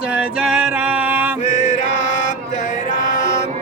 Jai Jai Ram, Jai Ram Jai Ram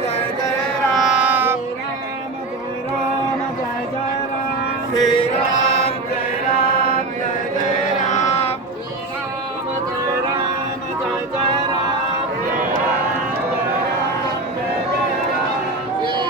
Jai Jai Ram, Shri Ram Jai Ram Jai Jai Ram, Shri Ram Jai Ram Jai Jai Ram, Shri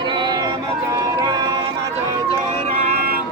Ram Jai Ram Jai Jai Ram,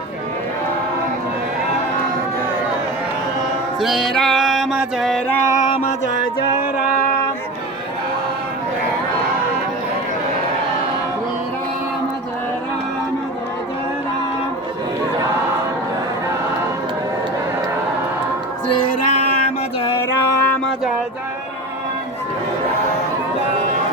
Shri Ram Jai Ram Jai Jai Ram,